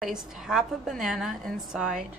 Placed half a banana inside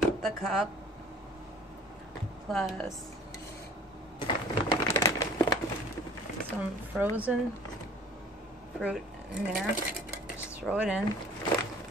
the cup plus some frozen fruit in there. Just throw it in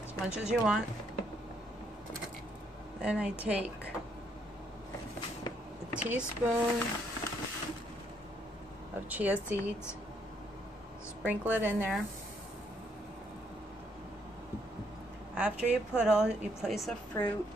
as much as you want. Then I take a teaspoon of chia seeds, sprinkle it in there. After you place the fruit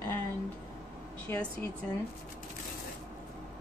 and chia seeds in,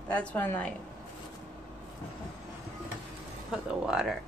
that's when I put the water,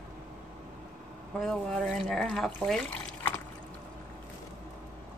pour the water in there halfway,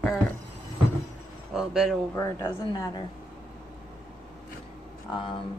or a little bit over, it doesn't matter. I'll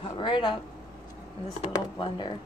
cover it up in this little blender.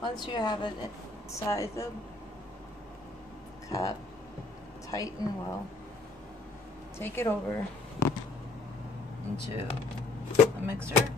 Once you have it inside the cup, tight and well, take it over into a mixer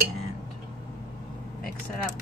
and mix it up.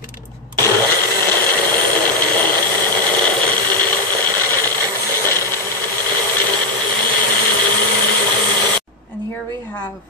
And here we have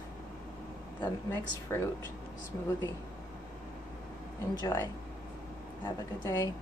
the mixed fruit smoothie. Enjoy. Have a good day.